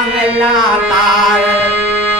बंगला तार।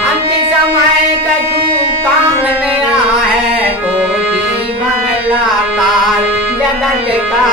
अंत समय कछु काम मेरा है, कोठी बंगला तार। जगत का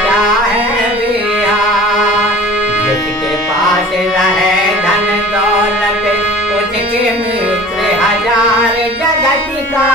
क्या है बिहार, जिसके पास रहे धन दौलत उसके मित्र हजार। जगत का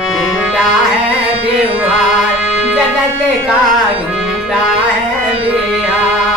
क्या है व्यवहार, जगत का झूठा है बिहार।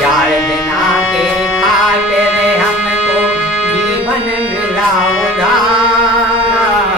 चार दिना के खातिर हमको जीवन मिला उधार।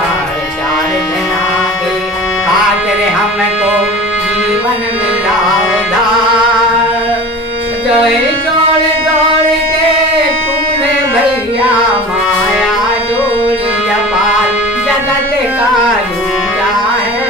चार दिना के खातिर हमको जीवन मिला उधार। दौड़ दौड़ दौड़ के तुमने भैया